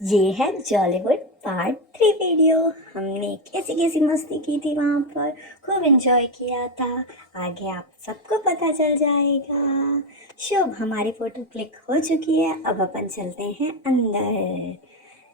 ये है Jollywood part 3 video. हमने कैसी कैसी मस्ती की थी वहाँ पर, खूब एंजॉय किया था। आगे आप सबको पता चल जाएगा। शुभ, हमारी फ़ोटो क्लिक हो चुकी है। अब अपन चलते हैं अंदर।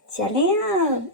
चले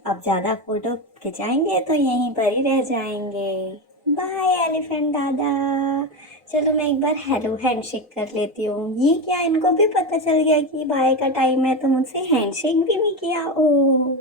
अब ज़्यादा फ़ोटो खिंचाएंगे तो यहीं पर ही रह जाएंगे। बाय एलिफेंट दादा। चलो मैं एक बार हेलो हैंडशेक कर लेती हूँ। ये क्या, इनको भी पता चल गया कि बाय का टाइम है तो मुझसे हैंडशेक भी नहीं किया। ओह,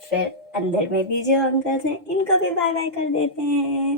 फिर अंदर में भी जो अंकल्स हैं इनको भी बाय बाय कर देते हैं।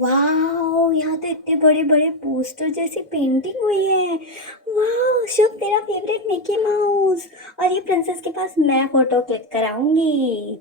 वाह, यहाँ तो इतने बड़े बड़े पोस्टर जैसी पेंटिंग हुई है। वाह शुभ, तेरा फेवरेट मिकी माउस। और ये प्रिंसेस के पास मैं फोटो क्लिक कराऊंगी।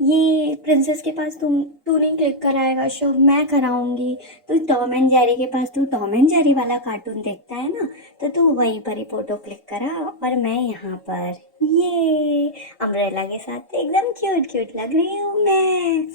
ये प्रिंसेस के पास तू नहीं क्लिक कराएगा शुभ, मैं कराऊंगी। तो टॉम एंड जेरी के पास तू टॉम एंड जेरी वाला कार्टून देखता है ना, तो तू वहीं पर ही फोटो क्लिक करा। और मैं यहाँ पर ये अम्ब्रेला के साथ एकदम क्यूट क्यूट लग रही हूँ मैं।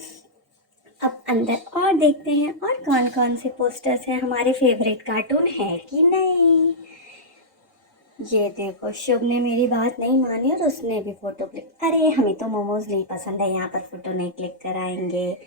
अब अंदर और देखते हैं और कौन कौन से पोस्टर्स हैं। हमारे फेवरेट कार्टून है कि नहीं। ये देखो, शुभ ने मेरी बात नहीं मानी और उसने भी फोटो क्लिक। अरे हमें तो मोमोज नहीं पसंद है, यहाँ पर फोटो नहीं क्लिक कराएंगे।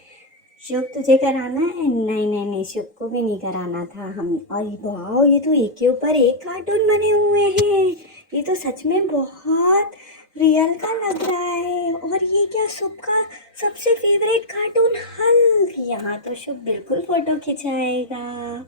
शुभ तुझे कराना है? नहीं नहीं नहीं, शुभ को भी नहीं कराना था हम। और वाह, ये तो एक के ऊपर एक कार्टून बने हुए हैं। ये तो सच में बहुत रियल का लग रहा है। और ये क्या, शुभ का सबसे फेवरेट कार्टून हल्क। यहाँ तो शुभ बिल्कुल फोटो खिंचाएगा।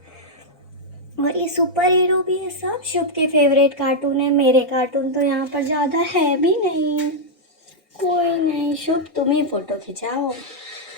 और ये सुपर हीरो भी है, सब शुभ के फेवरेट कार्टून है। मेरे कार्टून तो यहाँ पर ज़्यादा है भी नहीं। कोई नहीं शुभ, तुम ही फोटो खिंचाओ।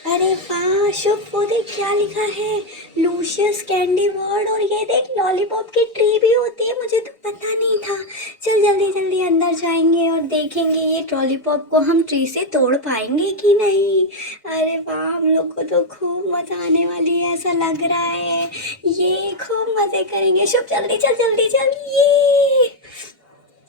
अरे वाह शुभ, वो देख क्या लिखा है, लूशियस कैंडी वर्ड। और ये देख, लॉलीपॉप की ट्री भी होती है, मुझे तो पता नहीं था। चल जल्दी जल्दी अंदर जाएंगे और देखेंगे ये लॉलीपॉप को हम ट्री से तोड़ पाएंगे कि नहीं। अरे वाह, हम लोग को तो खूब मजा आने वाली है ऐसा लग रहा है। ये खूब मजे करेंगे। शुभ जल्दी चल जल्दी चल। ये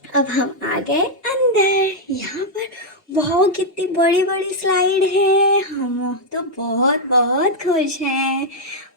अब हम आ गए अंदर। यहाँ पर वाह, कितनी बड़ी बड़ी स्लाइड है। हम तो बहुत बहुत खुश हैं।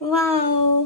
वाह,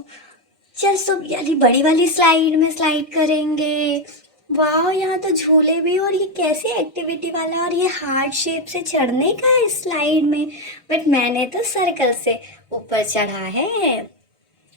चल सब वाली बड़ी वाली स्लाइड में स्लाइड करेंगे। वाह, यहाँ तो झूले भी। और ये कैसी एक्टिविटी वाला, और ये हार्ट शेप से चढ़ने का है स्लाइड में। बट मैंने तो सर्कल से ऊपर चढ़ा है।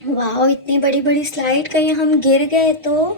वाह, इतनी बड़ी बड़ी स्लाइड, कहीं हम गिर गए तो।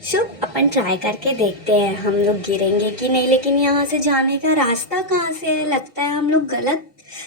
शुभ, अपन ट्राई करके देखते हैं हम लोग गिरेंगे कि नहीं। लेकिन यहाँ से जाने का रास्ता कहाँ से है? लगता है हम लोग गलत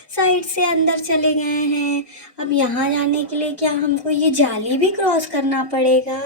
साइड से अंदर चले गए हैं। अब यहाँ जाने के लिए क्या हमको ये जाली भी क्रॉस करना पड़ेगा?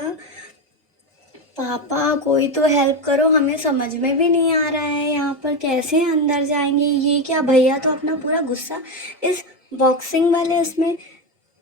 पापा कोई तो हेल्प करो, हमें समझ में भी नहीं आ रहा है यहाँ पर कैसे अंदर जाएंगे। ये क्या, भैया तो अपना पूरा गुस्सा इस बॉक्सिंग वाले उसमें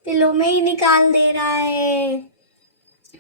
पिलो में ही निकाल दे रहा है।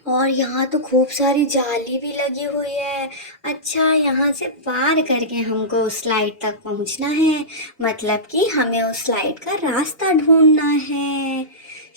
और यहाँ तो खूब सारी जाली भी लगी हुई है। अच्छा, यहाँ से पार करके हमको उस स्लाइड तक पहुँचना है। मतलब कि हमें उस स्लाइड का रास्ता ढूंढना है।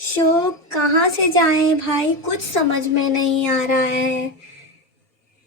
शोक, कहाँ से जाएं भाई, कुछ समझ में नहीं आ रहा है।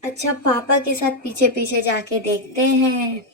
अच्छा, पापा के साथ पीछे पीछे जाके देखते हैं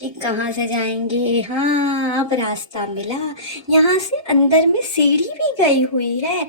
कि कहाँ से जाएंगे। हाँ, अब रास्ता मिला। यहाँ से अंदर में सीढ़ी भी गई हुई है।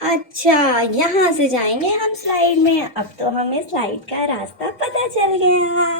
अच्छा, यहाँ से जाएंगे हम स्लाइड में। अब तो हमें स्लाइड का रास्ता पता चल गया।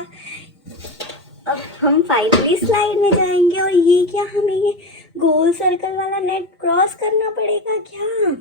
अब हम फाइनली स्लाइड में जाएंगे। और ये क्या, हमें ये गोल सर्कल वाला नेट क्रॉस करना पड़ेगा क्या?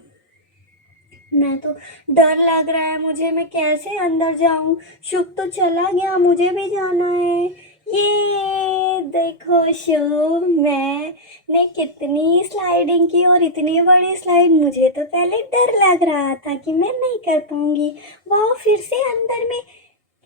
मैं तो, डर लग रहा है मुझे, मैं कैसे अंदर जाऊं? शुभ तो चला गया, मुझे भी जाना है। ये देखो शुभ, मैंने कितनी स्लाइडिंग की और इतनी बड़ी स्लाइड। मुझे तो पहले डर लग रहा था कि मैं नहीं कर पाऊंगी। वाह, फिर से अंदर में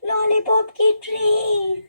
लॉलीपॉप की ट्री।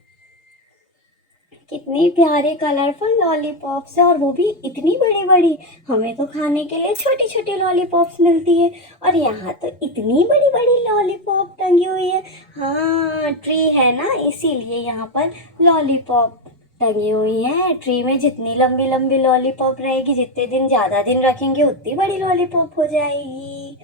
कितनी प्यारे कलरफुल लॉलीपॉप्स है, और वो भी इतनी बड़ी बड़ी। हमें तो खाने के लिए छोटी छोटी लॉलीपॉप्स मिलती है, और यहाँ तो इतनी बड़ी बड़ी लॉलीपॉप टंगी हुई है। हाँ, ट्री है ना, इसीलिए यहाँ पर लॉलीपॉप टंगी हुई है। ट्री में जितनी लंबी लंबी लॉलीपॉप रहेगी, जितने दिन ज़्यादा दिन रखेंगे उतनी बड़ी लॉलीपॉप हो जाएगी।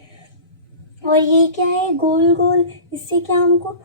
और ये क्या है, गोल गोल, इससे क्या हमको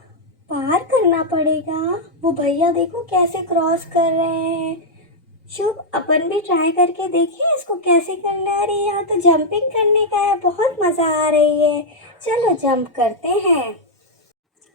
पार करना पड़ेगा? वो भैया देखो कैसे क्रॉस कर रहे हैं। शुभ, अपन भी ट्राई करके देखें इसको कैसे करना है। अरे यहाँ तो जंपिंग करने का है, बहुत मज़ा आ रही है। चलो जंप करते हैं।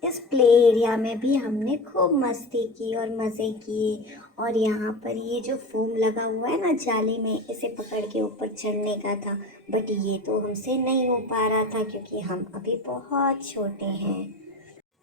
इस प्ले एरिया में भी हमने खूब मस्ती की और मज़े किए। और यहाँ पर ये जो फोम लगा हुआ है ना जाली में, इसे पकड़ के ऊपर चढ़ने का था, बट ये तो हमसे नहीं हो पा रहा था क्योंकि हम अभी बहुत छोटे हैं।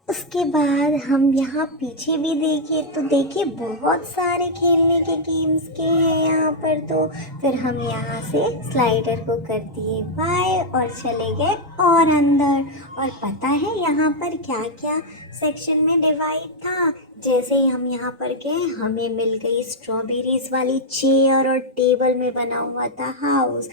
उसके बाद हम यहाँ पीछे भी देखे तो देखिए बहुत सारे खेलने के गेम्स के हैं यहाँ पर। तो फिर हम यहाँ से स्लाइडर को कर दिए बाय और चले गए और अंदर। और पता है यहाँ पर क्या क्या सेक्शन में डिवाइड था। जैसे ही हम यहाँ पर गए हमें मिल गई स्ट्रॉबेरीज वाली चेयर और टेबल में बना हुआ था हाउस।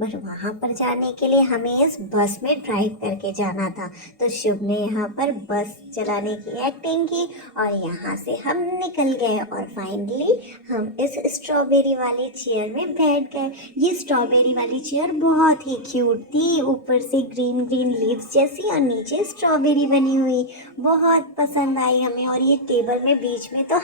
बट वहाँ पर जाने के लिए हमें इस बस में ड्राइव करके जाना था। तो शुभ ने यहाँ पर बस चलाने की एक्टिंग की और यहाँ से हम निकल गए और फाइनली हम इस स्ट्रॉबेरी वाली चेयर में बैठ गए। ये स्ट्रॉबेरी वाली चेयर बहुत ही क्यूट थी, ऊपर से ग्रीन ग्रीन लीव्स जैसी और नीचे स्ट्रॉबेरी बनी हुई, बहुत पसंद आई हमें। और ये टेबल में बीच में तो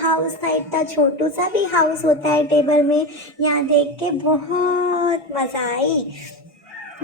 हाउस था, इतना छोटू सा भी हाउस होता है टेबल में, यहाँ देख के बहुत मज़ा आई।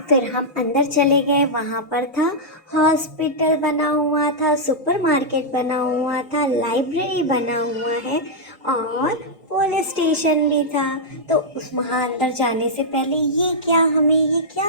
फिर हम अंदर चले गए, वहाँ पर था हॉस्पिटल बना हुआ था, सुपरमार्केट बना हुआ था, लाइब्रेरी बना हुआ है और पुलिस स्टेशन भी था। तो उस वहाँ अंदर जाने से पहले ये क्या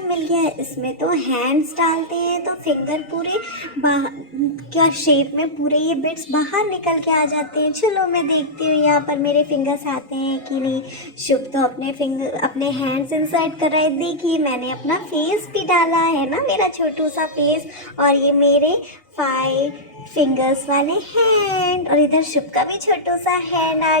मिल गया है, इसमें तो हैंड्स डालते हैं तो फिंगर पूरे बाहर क्या शेप में पूरे ये बिट्स बाहर निकल के आ जाते हैं। चलो मैं देखती हूँ यहाँ पर मेरे फिंगर्स आते हैं कि नहीं। शुभ तो अपने हैंड्स इंसर्ट कर रहे, देखिए मैंने अपना फेस भी डाला है ना, मेरा छोटू सा फेस, और ये मेरे 5 फिंगर्स वाले हैंड, और इधर शुभ का भी छोटू सा हैंड आ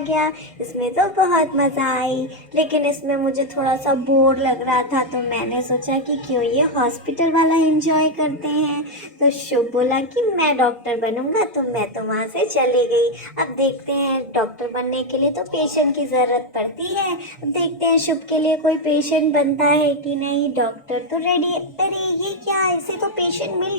गया। इसमें तो बहुत मज़ा आई, लेकिन इसमें मुझे थोड़ा सा बोर लग रहा था तो मैंने सोचा कि क्यों ये हॉस्पिटल वाला एंजॉय करते हैं। तो शुभ बोला कि मैं डॉक्टर बनूंगा, तो मैं तो वहाँ से चली गई। अब देखते हैं, डॉक्टर बनने के लिए तो पेशेंट की ज़रूरत पड़ती है। अब देखते हैं शुभ के लिए कोई पेशेंट बनता है कि नहीं। डॉक्टर तो रेडी, अरे ये क्या, इसे तो पेशेंट मिल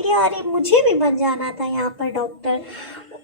गया, अरे मुझे भी बन जाना था यहाँ पर डॉक्टर।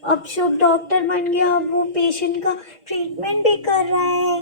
अब शुभ डॉक्टर बन गया, अब वो पेशेंट का ट्रीटमेंट भी कर रहा है।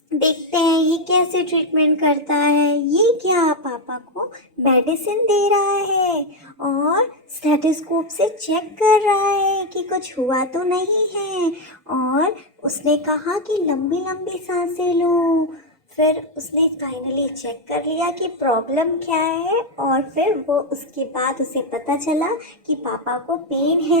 देखते हैं ये कैसे ट्रीटमेंट करता है। ये क्या, पापा को मेडिसिन दे रहा है और स्टेथोस्कोप से चेक कर रहा है कि कुछ हुआ तो नहीं है। और उसने कहा कि लंबी लंबी सांसें लो। फिर उसने फाइनली चेक कर लिया कि प्रॉब्लम क्या है, और फिर वो उसके बाद उसे पता चला कि पापा को पेन है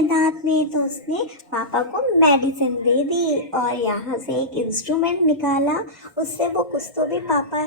दांत में, तो उसने पापा को मेडिसिन दे दी और यहाँ से एक इंस्ट्रूमेंट निकाला, उससे वो कुछ तो भी पापा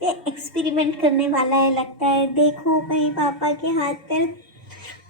पे एक्सपेरिमेंट करने वाला है लगता है। देखो कहीं पापा के हाथ पैर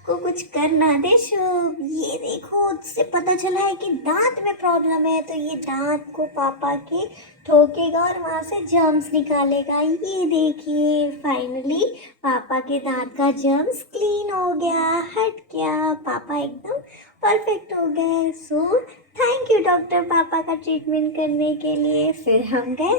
को कुछ कर ना दे शुभ। ये देखो, उससे पता चला है कि दांत में प्रॉब्लम है, तो ये दांत को पापा के ठोकेगा और वहाँ से जर्म्स निकालेगा। ये देखिए फाइनली पापा के दांत का जर्म्स क्लीन हो गया, हट गया, पापा एकदम परफेक्ट हो गए। सो थैंक यू डॉक्टर पापा का ट्रीटमेंट करने के लिए। फिर हम गए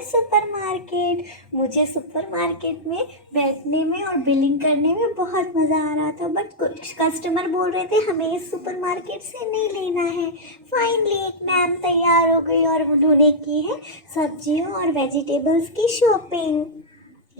सुपरमार्केट। मुझे सुपरमार्केट में बैठने में और बिलिंग करने में बहुत मज़ा आ रहा था, बट कुछ कस्टमर बोल रहे थे हमें इस सुपरमार्केट से नहीं लेना है। फाइनली एक मैम तैयार हो गई और उन्होंने की है सब्जियों और वेजिटेबल्स की शॉपिंग।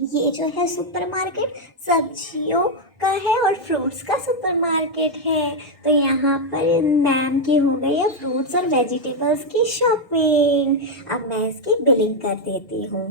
ये जो है सुपरमार्केट सब्जियों का है और फ्रूट्स का सुपरमार्केट है। तो यहाँ पर मैम की हो गई है फ्रूट्स और वेजिटेबल्स की शॉपिंग। अब मैं इसकी बिलिंग कर देती हूँ।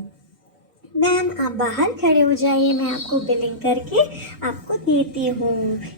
मैम आप बाहर खड़े हो जाइए, मैं आपको बिलिंग करके आपको देती हूँ।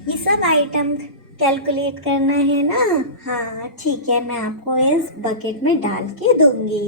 ये सब आइटम कैलकुलेट करना है ना? हाँ ठीक है, मैं आपको इस बकेट में डाल के दूँगी।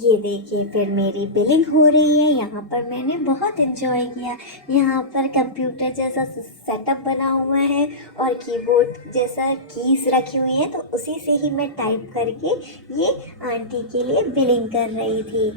ये देखिए फिर मेरी बिलिंग हो रही है। यहाँ पर मैंने बहुत इन्जॉय किया। यहाँ पर कंप्यूटर जैसा सेटअप बना हुआ है और कीबोर्ड जैसा कीज रखी हुई है, तो उसी से ही मैं टाइप करके ये आंटी के लिए बिलिंग कर रही थी।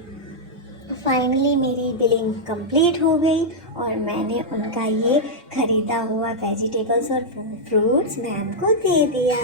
फाइनली मेरी बिलिंग कंप्लीट हो गई और मैंने उनका ये ख़रीदा हुआ वेजिटेबल्स और फ्रूट्स मैम को दे दिया।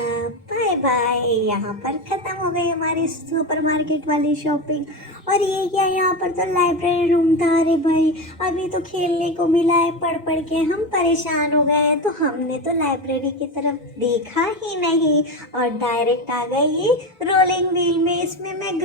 Bye bye. यहाँ पर ख़त्म हो गई हमारी सुपरमार्केट वाली शॉपिंग। और ये क्या, यहाँ पर तो लाइब्रेरी रूम था। अरे भाई अभी तो खेलने को मिला है, पढ़ पढ़ के हम परेशान हो गए हैं, तो हमने तो लाइब्रेरी की तरफ देखा ही नहीं और डायरेक्ट आ गए ये रोलिंग व्हील में। इसमें मैं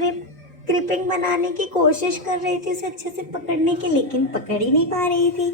ग्रिपिंग बनाने की कोशिश कर रही थी इसे अच्छे से पकड़ने की, लेकिन पकड़ ही नहीं पा रही थी।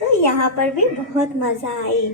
तो यहाँ पर भी बहुत मज़ा आई।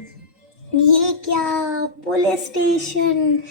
ये क्या, पुलिस स्टेशन।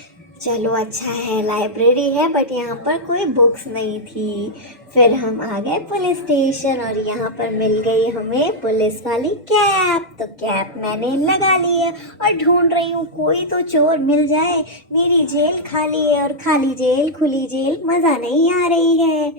चलो अच्छा है, लाइब्रेरी है बट यहाँ पर कोई बुक्स नहीं थी। फिर हम आ गए पुलिस स्टेशन और यहाँ पर मिल गई हमें पुलिस वाली कैप। तो कैप मैंने लगा ली है और ढूंढ रही हूँ कोई तो चोर मिल जाए। मेरी जेल खाली है और खाली जेल खुली जेल मज़ा नहीं आ रही है।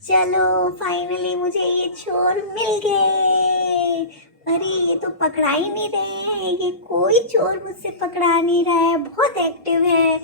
चलो फाइनली मुझे ये चोर मिल गए। अरे ये तो पकड़ा ही नहीं रहे हैं, ये कोई चोर मुझसे पकड़ा नहीं रहा है, बहुत एक्टिव है।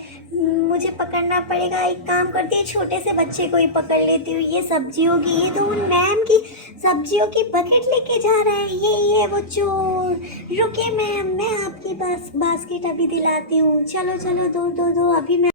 मुझे पकड़ना पड़ेगा। एक काम करती है, छोटे से बच्चे को ही पकड़ लेती हूँ। ये सब्जियों की, ये तो उन मैम की सब्जियों की बकेट लेके जा रहा है। ये है वो चोर। रुके मैम, मैं आपकी बास्केट अभी दिलाती हूँ। चलो चलो, दो दो दो, अभी मैं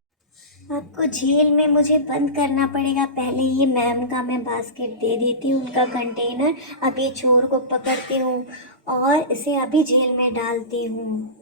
आपको जेल में मुझे बंद करना पड़ेगा। पहले ये मैम का मैं बास्केट दे देती हूँ, उनका कंटेनर। अभी चोर को पकड़ती हूँ और इसे अभी जेल में डालती हूँ।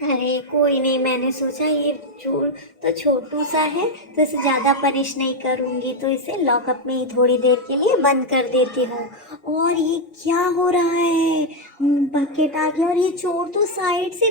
अरे कोई नहीं, मैंने सोचा ये चोर तो छोटू सा है तो इसे ज़्यादा पनिश नहीं करूँगी, तो इसे लॉकअप में ही थोड़ी देर के लिए बंद कर देती हूँ। और ये क्या हो रहा है, बकेट आ गया और ये चोर तो साइड से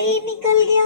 ही निकल गया।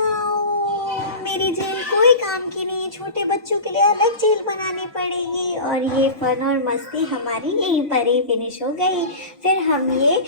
मेरी जेल कोई काम की नहीं है, छोटे बच्चों के लिए अलग जेल बनानी पड़ेगी। और ये फन और मस्ती हमारी यहीं पर ही फिनिश हो गई। फिर हम ये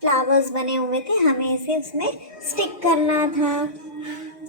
फ्लावर्स बने हुए थे, हमें इसे उसमें स्टिक करना था,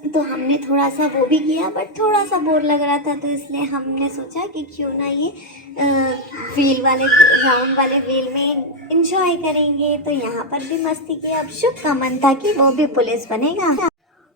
तो हमने थोड़ा सा वो भी किया बट थोड़ा सा बोर लग रहा था, तो इसलिए हमने सोचा कि क्यों ना ये व्हील वाले, राउंड वाले व्हील में इंजॉय करेंगे। तो यहाँ पर भी मस्ती की। अब शुभ का मन था कि वो भी पुलिस बनेगा।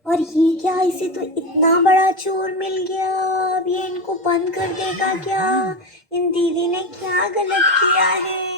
और ये क्या, इसे तो इतना बड़ा चोर मिल गया, अब ये इनको बंद कर देगा क्या? इन दीदी ने क्या गलत किया है?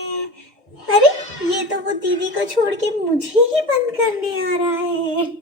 अरे ये तो वो दीदी को छोड़ के मुझे ही बंद करने आ रहा है।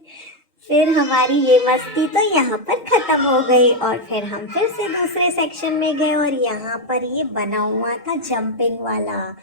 फिर हमारी ये मस्ती तो यहाँ पर ख़त्म हो गई और फिर हम फिर से दूसरे सेक्शन में गए और यहाँ पर ये बना हुआ था जंपिंग वाला।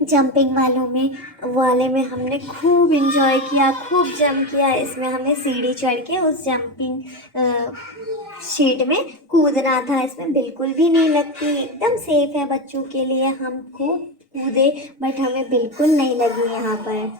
जंपिंग वाले में हमने खूब इंजॉय किया, खूब जंप किया। इसमें हमें सीढ़ी चढ़ के उस जंपिंग शीट में कूदना था। इसमें बिल्कुल भी नहीं लगती, एकदम सेफ है बच्चों के लिए। हम खूब कूदे बट हमें बिल्कुल नहीं लगी यहाँ पर।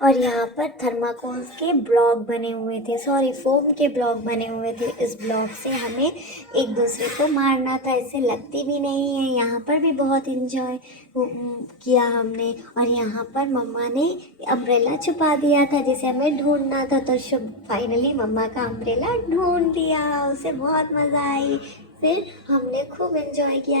और यहाँ पर थर्माकोल्स के ब्लॉक बने हुए थे, सॉरी फोम के ब्लॉक बने हुए थे। इस ब्लॉक से हमें एक दूसरे को मारना था, इससे लगती भी नहीं है। यहाँ पर भी बहुत इंजॉय किया हमने। और यहाँ पर मम्मा ने अम्ब्रेला छुपा दिया था जिसे हमें ढूंढना था, तो शुभ फाइनली मम्मा का अम्ब्रेला ढूंढ दिया, उसे बहुत मज़ा आई। फिर हमने खूब एंजॉय किया।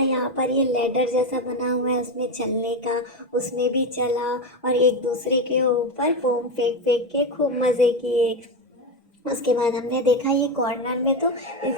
यहाँ पर ये लेडर जैसा बना हुआ है उसमें चलने का, उसमें भी चला और एक दूसरे के ऊपर फोम फेंक फेंक के खूब मज़े किए। उसके बाद हमने देखा ये कॉर्नर में तो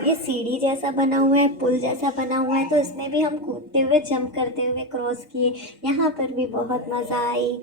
ये सीढ़ी जैसा बना हुआ है, पुल जैसा बना हुआ है, तो इसमें भी हम कूदते हुए जंप करते हुए क्रॉस किए। यहाँ पर भी बहुत मज़ा आई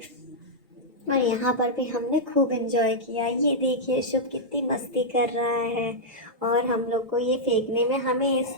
और यहाँ पर भी हमने खूब एंजॉय किया। ये देखिए शुभ कितनी मस्ती कर रहा है और हम लोग को ये फेंकने में, हमें इस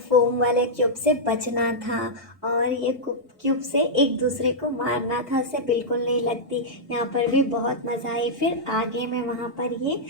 फोम वाले क्यूब से बचना था और ये क्यूब से एक दूसरे को मारना था, उससे बिल्कुल नहीं लगती। यहाँ पर भी बहुत मज़ा आई। फिर आगे में वहाँ पर ये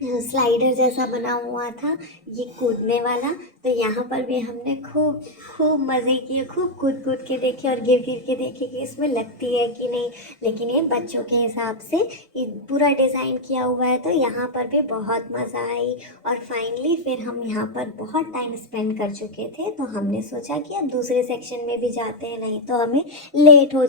स्लाइडर जैसा बना हुआ था, ये कूदने वाला, तो यहाँ पर भी हमने खूब खूब मज़े किए, खूब कूद कूद के देखे और गिर गिर के देखे कि इसमें लगती है कि नहीं। लेकिन ये बच्चों के हिसाब से ये पूरा डिज़ाइन किया हुआ है, तो यहाँ पर भी बहुत मज़ा आई। और फाइनली फिर हम यहाँ पर बहुत टाइम स्पेंड कर चुके थे, तो हमने सोचा कि अब दूसरे सेक्शन में भी जाते हैं, नहीं तो हमें लेट हो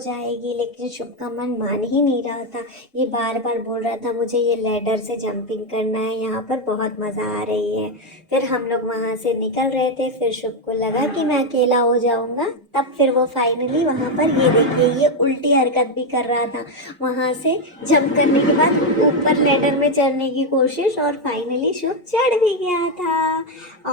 जाएगी। लेकिन शुभ का मन मान ही नहीं रहा था, ये बार बार बोल रहा था मुझे ये लैडर से जंपिंग करना है, यहाँ पर बहुत मज़ा आ रही है। फिर हम लोग वहाँ से निकल रहे थे, फिर शुभ को लगा कि मैं अकेला हो जाऊँगा, तब फिर वो फाइनली वहाँ पर ये देखिए ये उल्टी हरकत भी कर रहा था। वहाँ से जंप करने के बाद ऊपर लैडर में चढ़ने की कोशिश और फाइनली शुभ चढ़ भी गया था।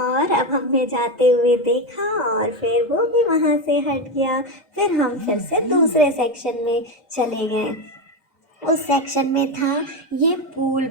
और अब हमने जाते हुए देखा और फिर वो भी वहाँ से हट गया। फिर हम फिर से दूसरे सेक्शन में चले गए। उस सेक्शन में था ये पूल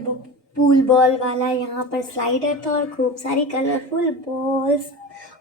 बॉल वाला, यहाँ पर स्लाइडर था और खूब सारी कलरफुल बॉल्स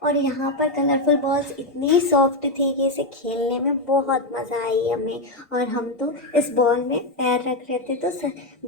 और यहाँ पर कलरफुल बॉल्स इतनी सॉफ्ट थी कि इसे खेलने में बहुत मज़ा आई हमें। और हम तो इस बॉल में पैर रख रहे थे तो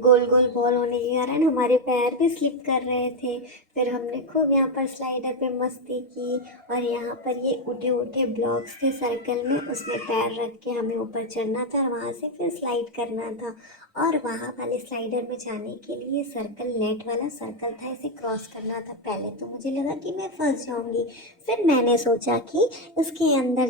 गोल गोल बॉल होने के कारण हमारे पैर भी स्लिप कर रहे थे। फिर हमने खूब यहाँ पर स्लाइडर पे मस्ती की। और यहाँ पर ये उठे उठे ब्लॉक्स थे सर्कल में, उसमें पैर रख के हमें ऊपर चढ़ना था और वहाँ से फिर स्लाइड करना था। और वहाँ वाले स्लाइडर में जाने के लिए सर्कल, नेट वाला सर्कल था, इसे क्रॉस करना था। पहले तो मुझे लगा कि मैं फंस जाऊँगी, फिर मैंने सोचा कि इसके अंदर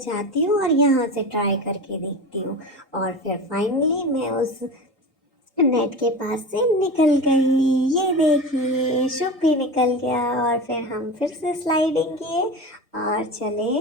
जाती हूँ और यहाँ से ट्राई करके देखती हूँ। और फिर फाइनली मैं उस नेट के पास से निकल गई। ये देखिए, शुभ भी निकल गया। और फिर हम फिर से स्लाइडिंग किए और चले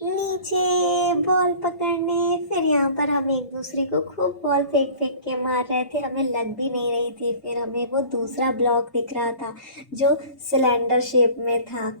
नीचे बॉल पकड़ने। फिर यहाँ पर हम एक दूसरे को खूब बॉल फेंक फेंक के मार रहे थे, हमें लग भी नहीं रही थी। फिर हमें वो दूसरा ब्लॉक दिख रहा था जो सिलेंडर शेप में था।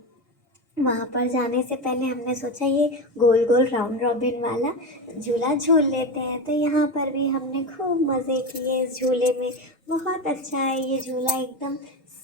वहाँ पर जाने से पहले हमने सोचा ये गोल गोल राउंड रॉबिन वाला झूला झूल लेते हैं। तो यहाँ पर भी हमने खूब मज़े किए इस झूले में। बहुत अच्छा है ये झूला, एकदम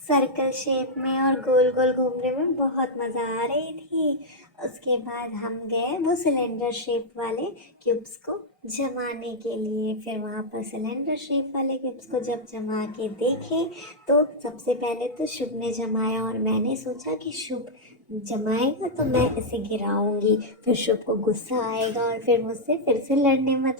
सर्कल शेप में और गोल गोल घूमने में बहुत मज़ा आ रही थी। उसके बाद हम गए वो सिलेंडर शेप वाले क्यूब्स को जमाने के लिए। फिर वहाँ पर सिलेंडर शेप वाले क्यूब्स को जब जमा के देखे तो सबसे पहले तो शुभ ने जमाया और मैंने सोचा कि शुभ जमाएगा तो मैं इसे गिराऊंगी, फिर शुभ को गुस्सा आएगा और फिर मुझसे फिर से लड़ने मत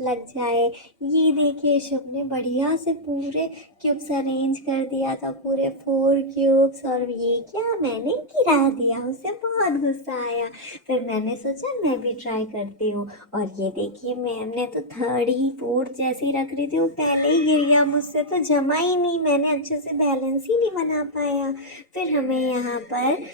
लग जाए। ये देखिए, शुभ ने बढ़िया से पूरे क्यूब्स अरेंज कर दिया था, पूरे 4 क्यूब्स, और ये क्या मैंने गिरा दिया, उसे बहुत गुस्सा आया। फिर मैंने सोचा मैं भी ट्राई करती हूँ। और ये देखिए, मैंने तो 3rd ही 4th जैसे ही रख रही थी वो पहले ही गिर गया, मुझसे तो जमा ही नहीं, मैंने अच्छे से बैलेंस ही नहीं बना पाया। फिर हमें यहाँ पर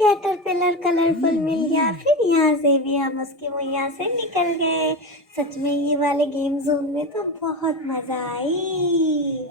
कैटरपिलर कलरफुल मिल गया। फिर यहाँ से भी हम उसके मुहैया से निकल गए। सच में ये वाले गेम जोन में तो बहुत मज़ा आई।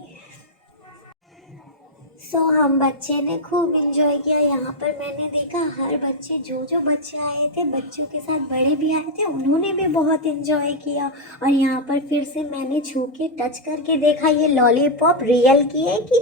हम बच्चे ने खूब इंजॉय किया। यहाँ पर मैंने देखा हर बच्चे, जो जो बच्चे आए थे, बच्चों के साथ बड़े भी आए थे, उन्होंने भी बहुत इंजॉय किया। और यहाँ पर फिर से मैंने छू के टच करके देखा ये लॉलीपॉप रियल की है कि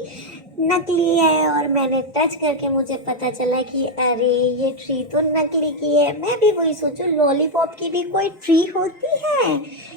नकली है। और मैंने टच करके मुझे पता चला कि अरे ये ट्री तो नकली की है। मैं भी वही सोचूं, लॉलीपॉप की भी कोई ट्री होती है।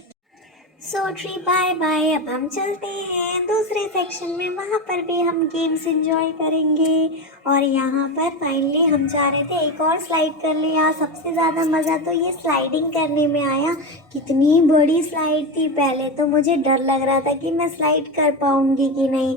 Tree bye bye. अब हम चलते हैं दूसरे सेक्शन में, वहाँ पर भी हम गेम्स एंजॉय करेंगे। और यहाँ पर फाइनली हम जा रहे थे एक और स्लाइड करने। यहाँ सबसे ज़्यादा मज़ा तो ये स्लाइडिंग करने में आया। कितनी बड़ी स्लाइड थी, पहले तो मुझे डर लग रहा था कि मैं स्लाइड कर पाऊँगी कि नहीं।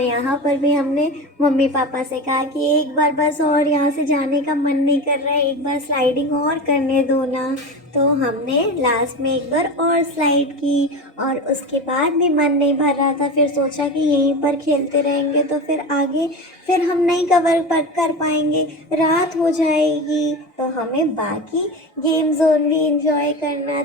यहाँ पर भी हमने मम्मी पापा से कहा कि एक बार बस, और यहाँ से जाने का मन नहीं कर रहा है, एक बार स्लाइडिंग और करने दो ना। तो हमने लास्ट में एक बार और स्लाइड की और उसके बाद भी मन नहीं भर रहा था। फिर सोचा कि यहीं पर खेलते रहेंगे तो फिर आगे फिर हम नहीं कवर कर पाएंगे, रात हो जाएगी। तो हमें बाकी गेम जोन भी इंजॉय करना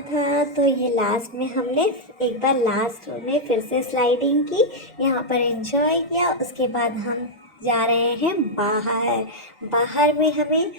था। तो ये लास्ट में हमने एक बार लास्ट में फिर से स्लाइडिंग की, यहाँ पर इंजॉय किया। उसके बाद हम जा रहे हैं बाहर। बाहर में हमें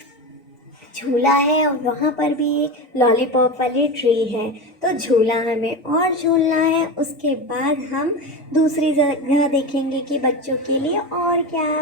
झूला है और वहाँ पर भी एक लॉलीपॉप वाली ट्री है, तो झूला हमें और झूलना है। उसके बाद हम दूसरी जगह देखेंगे कि बच्चों के लिए और क्या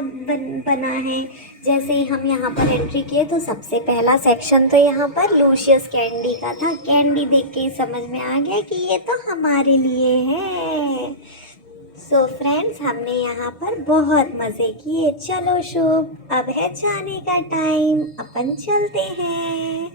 बना है। जैसे ही हम यहाँ पर एंट्री किए तो सबसे पहला सेक्शन तो यहाँ पर लूशियस कैंडी का था। कैंडी देख के समझ में आ गया कि ये तो हमारे लिए है। फ्रेंड्स, हमने यहाँ पर बहुत मज़े किए। चलो शुभ, अब है जाने का टाइम, अपन चलते हैं।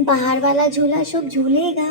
बाहर वाला झूला शुभ झूलेगा।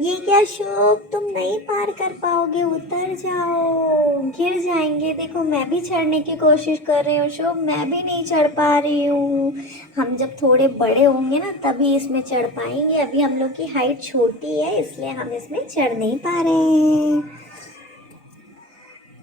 ये क्या शुभ, तुम नहीं पार कर पाओगे, उतर जाओ, गिर जाएंगे। देखो मैं भी चढ़ने की कोशिश कर रही हूँ शुभ, मैं भी नहीं चढ़ पा रही हूँ। हम जब थोड़े बड़े होंगे ना तभी इसमें चढ़ पाएंगे, अभी हम लोग की हाइट छोटी है इसलिए हम इसमें चढ़ नहीं पा रहे हैं।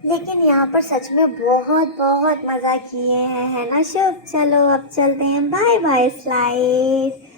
लेकिन यहाँ पर सच में बहुत बहुत मज़ा किए हैं, है ना शुभ। चलो अब चलते हैं, बाय बाय स्लाइड।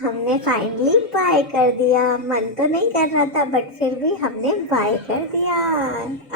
हमने फाइनली बाय कर दिया। मन तो नहीं कर रहा था बट फिर भी हमने बाय कर दिया।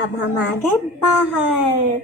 अब हम आ गए बाहर।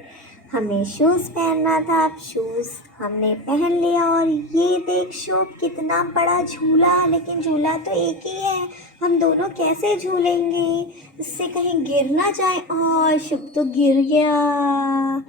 हमें शूज़ पहनना था, अब शूज़ हमने पहन लिया। और ये देख शुभ, कितना बड़ा झूला, लेकिन झूला तो एक ही है, हम दोनों कैसे झूलेंगे, इससे कहीं गिर ना जाए। और शुभ तो गिर गया।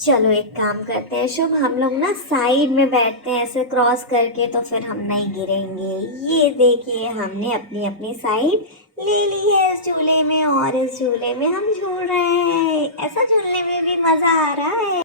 चलो एक काम करते हैं शुभ, हम लोग ना साइड में बैठते हैं ऐसे क्रॉस करके, तो फिर हम नहीं गिरेंगे। ये देखिए हमने अपनी अपनी साइड ले ली है इस झूले में, और इस झूले में हम झूल रहे हैं। ऐसा झूलने में भी मजा आ रहा है।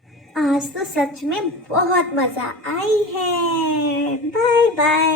आज तो सच में बहुत मजा आई है। Bye bye.